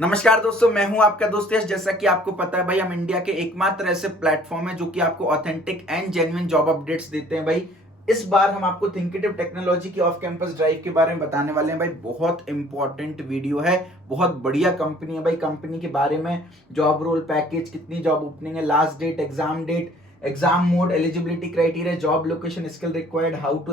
नमस्कार दोस्तों, मैं हूं आपका दोस्त यश। जैसा कि आपको पता है भाई, हम इंडिया के एकमात्र ऐसे प्लेटफॉर्म है जो कि आपको authentic and genuine job updates देते हैं भाई। इस बार हम आपको थिंकिटिव टेक्नोलॉजी की ऑफ कैंपस ड्राइव के बारे में बताने वाले हैं भाई। बहुत इंपॉर्टेंट वीडियो है, बहुत बढ़िया कंपनी है भाई। कंपनी के बारे में, जॉब रोल, पैकेज, कितनी जॉब ओपनिंग है, last date, exam date, exam mode, eligibility criteria, job location, skill required, how to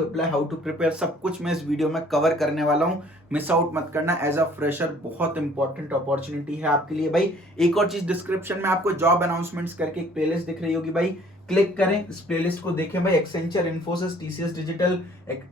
apply, how to prepare, सब कुछ मैं इस वीडियो में कवर करने वाला हूं। मिस आउट मत करना। एज अ फ्रेशर बहुत इंपॉर्टेंट अपॉर्चुनिटी है आपके लिए भाई। एक और चीज, डिस्क्रिप्शन में आपको जॉब अनाउंसमेंट्स करके एक प्लेलिस्ट दिख रही होगी भाई, क्लिक करें, इस प्लेलिस्ट को देखें भाई। Accenture, Infosys, TCS digital,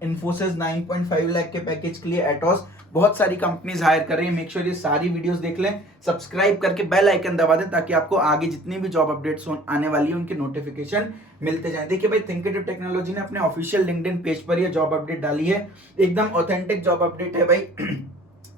Infosys 9.5 lakh के पैकेज के लिए, एटॉस, बहुत सारी कंपनीज हायर कर रही है। मेक श्योर ये सारी वीडियोस देख लें, सब्सक्राइब करके बेल आइकन दबा दें ताकि आपको आगे जितनी भी जॉब अपडेट्स आने वाली है उनके नोटिफिकेशन मिलते जाएं। देखिए भाई, थिंकिटिव टेक्नोलॉजी ने अपने ऑफिशियल लिंक्डइन पेज पर ये जॉब अपडेट डाली है। एकदम ऑथेंटिक जॉब अपडेट है भाई।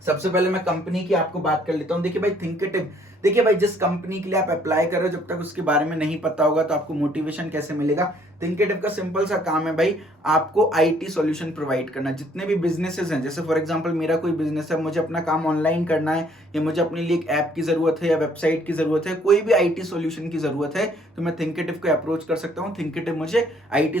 सबसे पहले मैं कंपनी की आपको बात कर लेता हूं। देखिए भाई, थिंकिटिव, देखिए भाई, जिस कंपनी के लिए आप अप्लाई कर रहे हो, जब तक उसके बारे में नहीं पता होगा तो आपको मोटिवेशन कैसे मिलेगा। थिंकिटिव का सिंपल सा काम है भाई, आपको आईटी सॉल्यूशन प्रोवाइड करना। जितने भी बिजनेसेस हैं, जैसे फॉर एग्जांपल मेरा कोई बिजनेस है, मुझे अपना काम ऑनलाइन करना है, या मुझे अपने लिए एक ऐप की जरूरत है या वेबसाइट की जरूरत है, कोई भी आईटी सॉल्यूशन की जरूरत है, तो मैं थिंकिटिव को अप्रोच कर सकता हूँ। थिंकिटिव मुझे आईटी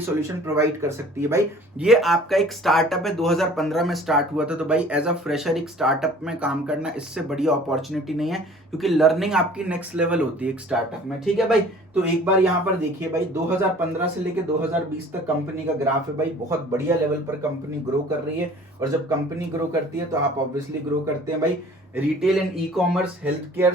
सॉल्यूशन प्रोवाइड कर सकती है भाई। ये आपका एक स्टार्टअप है, 2015 में स्टार्ट हुआ था। तो भाई एज अ फ्रेशर एक स्टार्टअप में काम करना, इससे बढ़िया अपॉर्चुनिटी नहीं है, क्योंकि लर्निंग आपकी नेक्स्ट लेवल होती है एक स्टार्टअप में। ठीक है भाई, तो एक बार यहां पर देखिए भाई, 2015 से लेके 2020 तक कंपनी का ग्राफ है भाई। बहुत बढ़िया लेवल पर कंपनी ग्रो कर रही है, और जब कंपनी ग्रो करती है तो आप ऑब्वियसली ग्रो करते हैं भाई। Retail and e commerce, health care,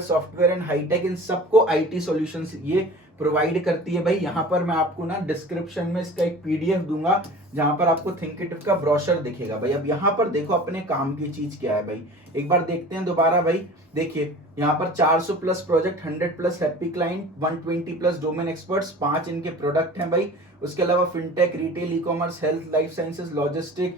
software and high tech, इन सबको आईटी सॉल्यूशंस ये प्रोवाइड करती है भाई। यहां पर मैं आपको ना डिस्क्रिप्शन में इसका एक पीडीएफ दूंगा, जहां पर आपको थिंकिटिव का ब्रोशर दिखेगा भाई। अब यहां पर देखो अपने काम की चीज क्या है भाई, एक बार देखते हैं दोबारा भाई। देखिए यहाँ पर 400 plus project, 100 plus happy client, 120 plus domain experts, 5 इनके प्रोडक्ट हैं भाई। उसके अलावा fintech, retail, e commerce, health, life sciences, logistic,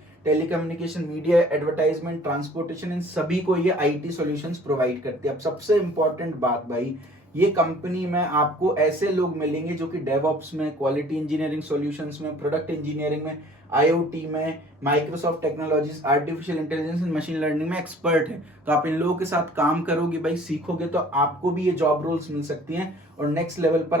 telecommunication, media, advertisement, transportation, इन सभी को ये आईटी सॉल्यूशंस प्रोवाइड करती है। अब सबसे इंपॉर्टेंट बात भाई, ये कंपनी में आपको ऐसे लोग मिलेंगे जो कि डेवऑप्स में, क्वालिटी इंजीनियरिंग सॉल्यूशंस में, प्रोडक्ट इंजीनियरिंग में, आईओटी में, Microsoft technologies, artificial intelligence and machine learning में एक्सपर्ट है। तो आप इन लोगों के साथ काम करोगे भाई, सीखोगे, तो आपको भी ये जॉब रोल्स मिल सकती हैं, और नेक्स्ट लेवल पर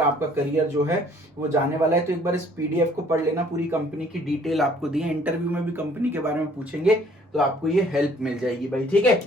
आपका करियर जो है वो जाने वाला है। तो एक बार इस पीडीएफ को पढ़ लेना, पूरी कंपनी की डिटेल आपको दी है। इंटरव्यू में भी कंपनी के बारे में पूछेंगे तो आपको ये हेल्प मिल जाएगी भाई। ठीक है,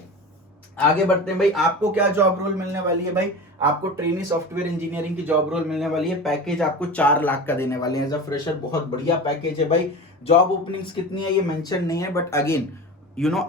आगे बढ़ते हैं भाई। आपको क्या जॉब रोल मिलने वाली है भाई, आपको ट्रेनी सॉफ्टवेयर इंजीनियरिंग की जॉब रोल मिलने वाली है। पैकेज आपको 4 लाख का देने वाले हैं एज अ फ्रेशर। बहुत बढ़िया पैकेज है भाई। जॉब ओपनिंग्स कितनी है ये मेंशन नहीं है, बट अगेन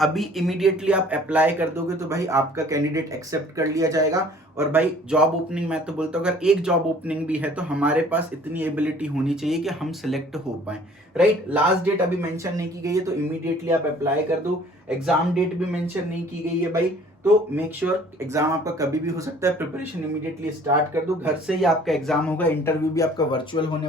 अभी इमीडिएटली आप अप्लाई कर दोगे तो भाई आपका कैंडिडेट एक्सेप्ट कर लिया जाएगा। और भाई जॉब ओपनिंग, मैं तो बोलता हूँ अगर एक जॉब ओपनिंग भी है तो हमारे पास इतनी एबिलिटी होनी चाहिए कि हम सिलेक्ट हो पाए। राइट, लास्ट डेट अभी मेंशन नहीं की गई है, तो इमीडिएटली आप अप्लाई कर दो। एग्जाम डेट भी मेंशन नहीं की गई है भाई, तो मेक श्योर एग्जाम आपका कभी भी हो सकता है। प्रिपरेशन इमीडिएटली स्टार्ट कर दो। घर से ही आपका एग्जाम होगा, इंटरव्यू भी आपका वर्चुअल होने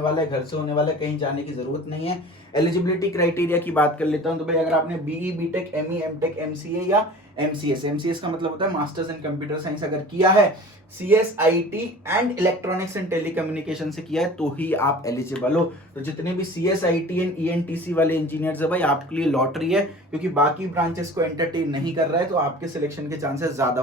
वाला है, घर से होने वाला है, कहीं जाने की जरूरत नहीं है। एलिजिबिलिटी क्राइटेरिया की बात कर लेता हूं, तो भाई अगर आपने BE, BTech, ME, MTech, MCA या एमसीएस, एमसीएस का मतलब होता है मास्टर्स इन कंप्यूटर साइंस, अगर किया है, CSIT and electronics and telecommunication से किया है, तो ही आप एलिजिबल हो। तो जितने भी सीएसआईटी एंड ईएनटीसी वाले इंजीनियर्स है भाई, आपके लिए लॉटरी है, क्योंकि बाकी ब्रांचेस को एंटरटेन नहीं कर रहा है, तो आपके सिलेक्शन के चांसेस ज्यादा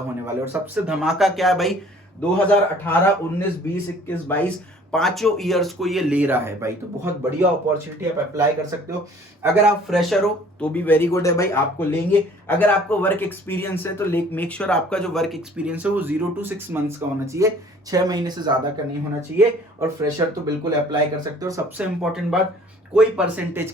होने वाले। और सबसे धमाका क्या है भाई, 2018, 19, 20, 21, 22 पांचों ईयर्स को ये ले रहा है भाई। तो बहुत बढ़िया अपॉर्चुनिटी, आप अप्लाई कर सकते हो। अगर आप फ्रेशर हो तो भी वेरी गुड है भाई, आपको लेंगे। अगर आपको वर्क एक्सपीरियंस है तो मेक श्योर आपका जो वर्क एक्सपीरियंस है वो 0 to 6 मंथ्स का होना चाहिए, 6 महीने से ज्यादा का नहीं होना चाहिए। और फ्रेशर तो बिल्कुल अप्लाई कर सकते हो। और सबसे इंपॉर्टेंट बात, कोई परसेंटेज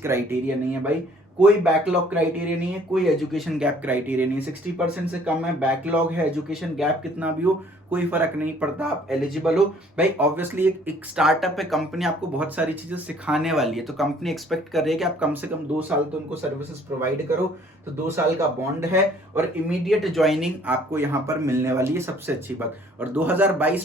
क्राइटेरिया नहीं है भाई, कोई बैकलॉग क्राइटेरिया नहीं है, कोई एजुकेशन गैप क्राइटेरिया नहीं है। 60% से कम है, बैकलॉग है, एजुकेशन गैप कितना भी हो, कोई फर्क नहीं पड़ता, आप एलिजिबल हो भाई। ऑब्वियसली एक स्टार्टअप है, कंपनी आपको बहुत सारी चीजें सिखाने वाली है, तो कंपनी एक्सपेक्ट कर रही है कि आप कम से कम 2 साल तो उनको सर्विसेज प्रोवाइड करो। तो 2 साल का बॉन्ड है, और इमीडिएट ज्वाइनिंग आपको यहाँ पर मिलने वाली है, सबसे अच्छी बात। और 2022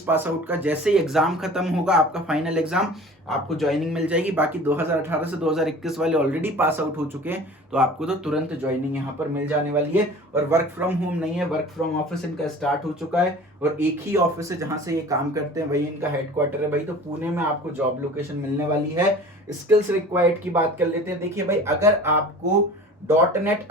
पास आउट का जैसे ही एग्जाम खत्म होगा, आपका फाइनल एग्जाम, आपको ज्वाइनिंग मिल जाएगी। बाकी 2018 से 2021 वाले ऑलरेडी पास आउट हो चुके हैं, तो आपको तो तुरंत ज्वाइनिंग यहाँ पर मिल जाने वाली है। और वर्क फ्रॉम होम नहीं है, वर्क फ्रॉम ऑफिस इनका स्टार्ट हो चुका है, और एक ही ऑफिस है जहां से ये काम करते हैं, वही इनका हेडक्वार्टर है भाई। तो पुणे में आपको जॉब लोकेशन मिलने वाली है। स्किल्स रिक्वायर्ड की बात कर लेते हैं। देखिए भाई, अगर आपको .NET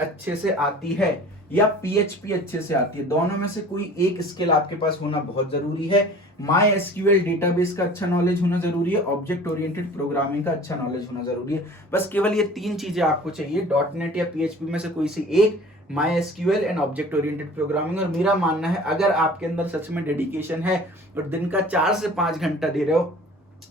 अच्छे से आती है, या PHP अच्छे से आती है, दोनों में से कोई एक स्किल आपके पास होना बहुत जरूरी है। MySQL डेटाबेस का अच्छा नॉलेज होना जरूरी है, ऑब्जेक्ट ओरिएंटेड प्रोग्रामिंग का अच्छा नॉलेज होना जरूरी है। बस केवल ये 3 चीजें आपको चाहिए, .NET या PHP में से कोई सी एक, MySQL and object oriented programming. और मेरा मानना है अगर आपके अंदर सच में डेडिकेशन है और दिन का 4 से 5 घंटा दे रहे हो,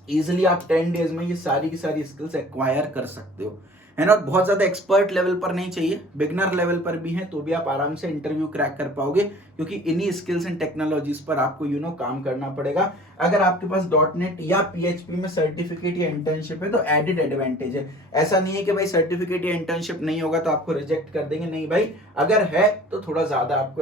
इजिली आप 10 डेज में ये सारी की सारी स्किल्स एक्वायर कर सकते हो, है ना। बहुत ज्यादा एक्सपर्ट लेवल पर नहीं चाहिए, बिगनर लेवल पर भी है तो भी आप आराम से इंटरव्यू क्रैक कर पाओगे, क्योंकि इन्हीं स्किल्स एंड टेक्नोलॉजीज पर आपको काम करना पड़ेगा। अगर आपके पास .NET या PHP में सर्टिफिकेट या इंटर्नशिप है तो एडेड एडवांटेज है। ऐसा नहीं है कि भाई सर्टिफिकेट या इंटर्नशिप नहीं होगा तो आपको रिजेक्ट कर देंगे, नहीं भाई, अगर है तो थोड़ा ज्यादा आपको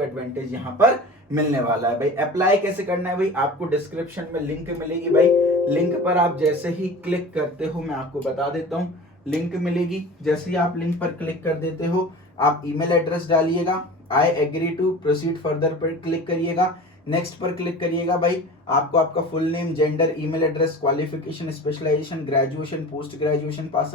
एडवांटेज यहाँ पर मिलने वाला है। भाई अप्लाई कैसे करना है, भाई आपको डिस्क्रिप्शन में लिंक मिलेगी, भाई लिंक पर आप जैसे ही क्लिक करते हो, मैं आपको बता देता हूँ, लिंक मिलेगी, जैसे ही आप लिंक पर क्लिक कर देते हो आप ईमेल एड्रेस डालिएगा, I agree to proceed further पर क्लिक करिएगा, नेक्स्ट पर क्लिक करिएगा। भाई आपको आपका full name, gender, email address, qualification, specialisation, graduation, post graduation, pass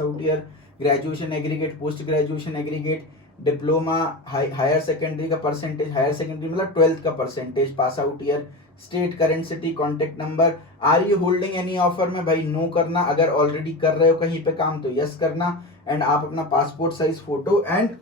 out year, graduation aggregate, post graduation aggregate, diploma, higher secondary का percentage, higher secondary मतलब 12th का percentage, pass out year, state, current city, contact number, are you holding any offer में भाई no करना, अगर already कर रहे हो कहीं पे काम तो यस करना, एंड आप अपना passport size photo and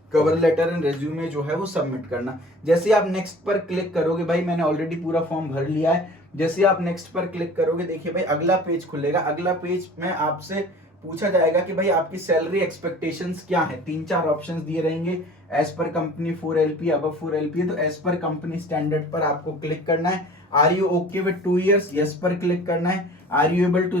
cover letter and resume जो है वो सबमिट करना। जैसे आप नेक्स्ट पर क्लिक करोगे, भाई मैंने ऑलरेडी पूरा फॉर्म भर लिया है, जैसे आप नेक्स्ट पर क्लिक करोगे देखिए भाई अगला पेज खुलेगा। अगला पेज में आपसे पूछा जाएगा कि भाई आपकी सैलरी एक्सपेक्टेशंस क्या है, 3-4 ऑप्शंस दिए रहेंगे, एज पर कंपनी 4 LP, अब 4 LP है तो एज पर कंपनी स्टैंडर्ड पर आपको क्लिक करना है। Are you okay with 2 years, yes पर क्लिक करना है। Are you able to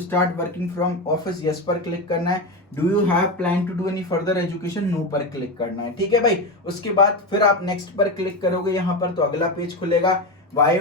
start working from office, yes पर क्लिक करना है। Do you have plan to do any further education, no पर क्लिक करना है, ठीक है भाई। उसके बाद फिर आप नेक्स्ट पर क्लिक करोगे यहाँ पर तो अगला पेज खुलेगा। Why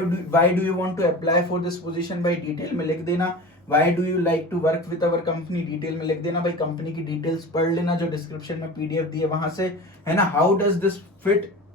do you want to apply for this position, भाई डिटेल में लिख देना। Why do you like to work with our company, detail में लिख देना, भाई कंपनी की डिटेल्स पढ़ लेना जो डिस्क्रिप्शन में PDF दी है वहां से, है ना। How does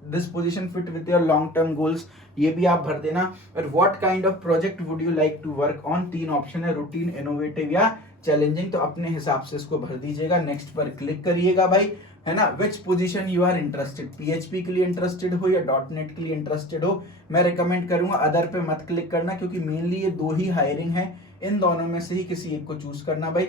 this position fit with your long term goals, ये भी आप भर देना। और what kind of project would you like to work on, 3 option है, रूटीन, इनोवेटिव या चैलेंजिंग, तो अपने हिसाब से इसको भर दीजिएगा। नेक्स्ट पर क्लिक करिएगा भाई, है ना। Which position you are interested, PHP के लिए इंटरेस्टेड हो या .NET के लिए इंटरेस्टेड हो, मैं रिकमेंड करूंगा अदर पे मत क्लिक करना, क्योंकि मेनली ये 2 ही हायरिंग है, इन दोनों में से ही किसी एक को चूज करना। भाई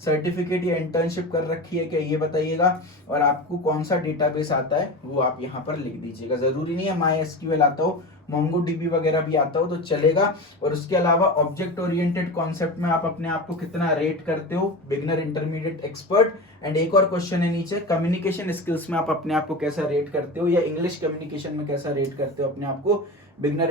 सर्टिफिकेट या इंटर्नशिप कर रखी है क्या ये बताइएगा, और आपको कौन सा डेटाबेस आता है वो आप यहाँ पर लिख दीजिएगा। जरूरी नहीं है MySQL आता हो, MongoDB वगैरह भी आता हो तो चलेगा। और उसके अलावा ऑब्जेक्ट ओरिएंटेड कॉन्सेप्ट में आप अपने आप को कितना रेट करते हो, बिगनर, इंटरमीडिएट, एक्सपर्ट। एंड एक और क्वेश्चन है नीचे, कम्युनिकेशन स्किल्स में आप अपने आप को कैसा रेट करते हो, या इंग्लिश कम्युनिकेशन में कैसा रेट करते हो अपने आप को, बिगनर,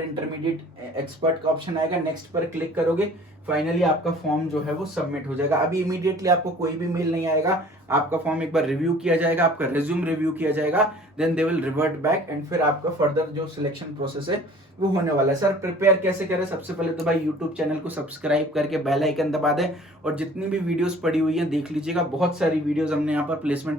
इंटरमीडिएट, एक्सपर्ट का ऑप्शन आएगा। नेक्स्ट पर क्लिक करोगे, फाइनली आपका फॉर्म जो है वो सबमिट हो जाएगा। अभी इमीडिएटली आपको कोई भी मेल नहीं आएगा, आपका फॉर्म एक बार रिव्यू किया जाएगा, आपका रिज्यूम रिव्यू किया जाएगा, then they will revert back, and फिर आपका फर्दर जो सिलेक्शन प्रोसेस है वो होने वाला है। सर प्रिपेयर कैसे करें, सबसे पहले तो भाई यूट्यूब चैनल को सब्सक्राइब करके बेल आइकन दबा दें, और जितनी भी वीडियोस पड़ी हुई हैं देख लीजिएगा, बहुत सारी वीडियोस हमने यहाँ पर प्लेसमेंट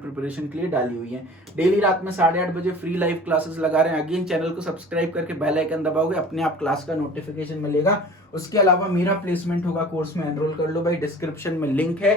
प्रिपरेशन के लिए डाली हुई हैं। डेली रात में 8:30 बजे फ्री लाइव क्लासेस लगा रहे हैं। अगेन चैनल को सब्सक्राइब करके बेल आइकन दबाओगे, अपने आप क्लास का नोटिफिकेशन मिलेगा। उसके अलावा मेरा प्लेसमेंट होगा कोर्स में, एनरोल कर लो भाई, डिस्क्रिप्शन में लिंक है।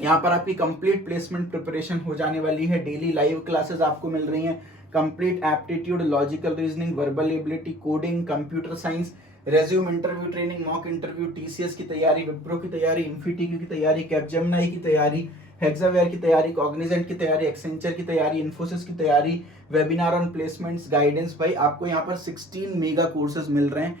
यहाँ पर आपकी कंप्लीट प्लेसमेंट प्रिपरेशन हो जाने वाली है, डेली लाइव क्लासेस आपको मिल रही हैं, complete aptitude, logical reasoning, verbal ability, coding, computer science, resume interview training, mock interview, TCS की तैयारी, विप्रो की तैयारी, इन्फीटीक्यू की तैयारी, कैपजेमिनी की तैयारी, हेक्सावेयर की तैयारी, कॉग्निजेंट की तैयारी, एक्सेंचर की तैयारी, इन्फोसिस की तैयारी, वेबिनार ऑन प्लेसमेंट्स, गाइडेंस। भाई आपको यहाँ पर 16 मेगा कोर्सेज मिल रहे हैं,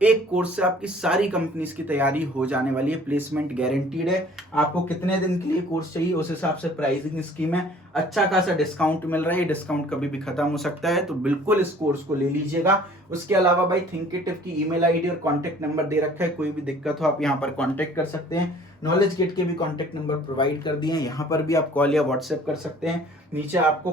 एक कोर्स से आपकी सारी कंपनीज की तैयारी हो जाने वाली है, प्लेसमेंट गारंटीड है। आपको कितने दिन के लिए कोर्स चाहिए उस हिसाब से प्राइसिंग स्कीम है, अच्छा खासा डिस्काउंट मिल रहा है, ये डिस्काउंट कभी भी खत्म हो सकता है, तो बिल्कुल इस कोर्स को ले लीजिएगा। उसके अलावा भाई थिंकिटिव की ईमेल आईडी और कॉन्टेक्ट नंबर दे रखा है, कोई भी दिक्कत हो आप यहाँ पर कॉन्टेक्ट कर सकते हैं। नॉलेज गेट के भी कॉन्टेक्ट नंबर प्रोवाइड कर दिए हैं, यहाँ पर भी आप कॉल या व्हाट्सएप कर सकते हैं। नीचे आपको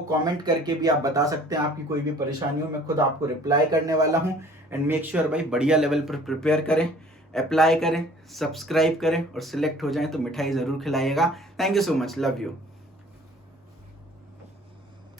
कमेंट करके भी आप बता सकते हैं आपकी कोई भी परेशानी हो, मैं खुद आपको रिप्लाई करने वाला हूँ। एंड मेक श्योर भाई बढ़िया लेवल पर प्रिपेयर करें, अप्लाई करें, सब्सक्राइब करें और सिलेक्ट हो जाएं तो मिठाई जरूर खिलाइएगा। Thank you so much, love you.